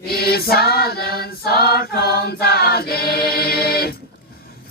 以色列所创造的，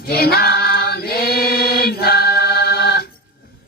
天堂里的，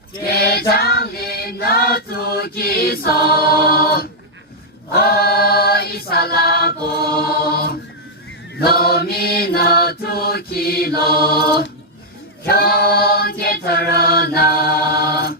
天降临的主基督，哦，以色列国，罗米的主基督，兄弟的人呐，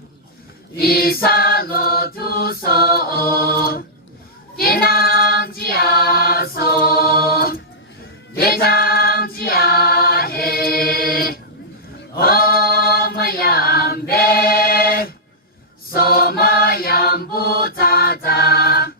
以色列主所。天堂之阿索，天堂之阿嘿，我们扬贝，索马扬布扎扎，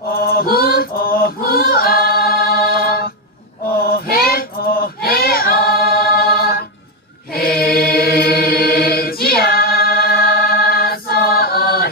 哦哦哦哦嘿哦嘿哦嘿之阿索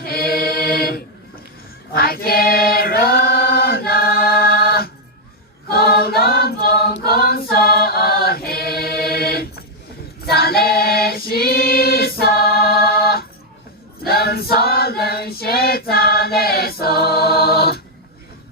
嘿。爱天人呐，恐龙蹦恐索嘿，咱嘞西索，人索人学咱嘞索，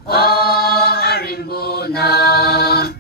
哦阿人不呐，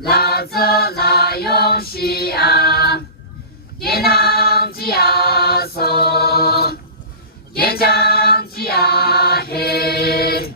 拉着拉用西啊，也能吉阿索。也将吉阿嘿。